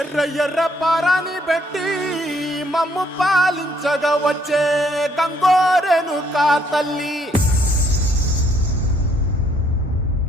ఎర్ర ఎర్ర పారాని పెట్టి మమ్ము పాలించగా వచ్చే గంగోరెను కా తల్లి,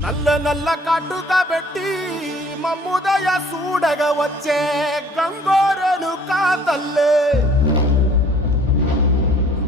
నల్ల నల్ల కాటుగా పెట్టి మమ్ముదయ చూడగా వచ్చే గంగోరెను కా తల్లి,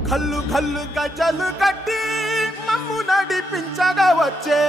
కల్లు కల్లు గజలు కట్టి మమ్ము నడిపించగా వచ్చే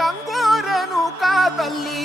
గంగోరెను కా తల్లి.